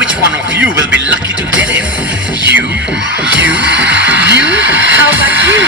Which one of you will be lucky to get him? You? How about you?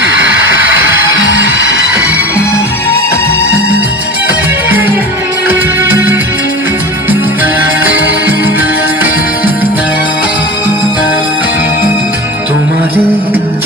তোমারই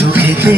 চোখেতে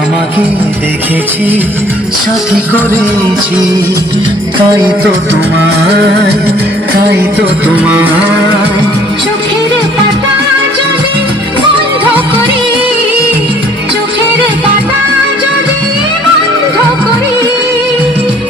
আমাকে দেখেছি, সাথী করেছি, তাই তো তোমায় চোখের পাতা যদি বন্ধ করি, চোখের পাতা যদি বন্ধ করি,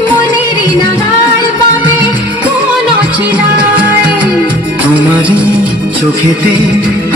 মনের নাগাল পাবে কোন চিনায়। তোমারই চোখেতে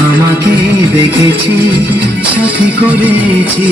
আমাকে দেখেছি, সাথী করেছি,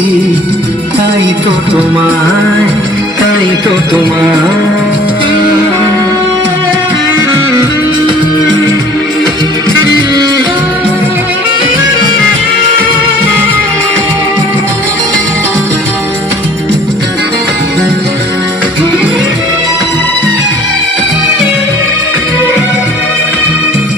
তাই তো তোমায়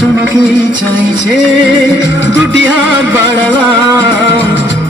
তোমাকেই চাইছে, দুটি হাত বাড়ালাম,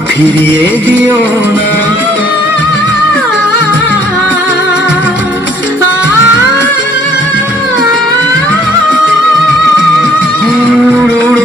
ফিরিয়ে দিও না।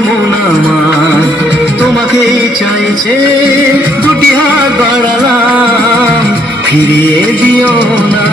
মন আমার তোমাকেই চাইছে, দুটি হাত বাড়ালাম, ফিরিয়ে দিও না।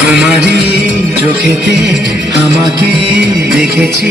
তোমারই চোখেতে আমাকে দেখেছি,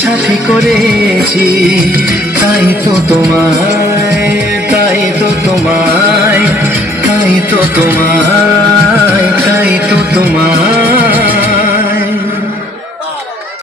সাথী করেছি, তাই তো তোমায়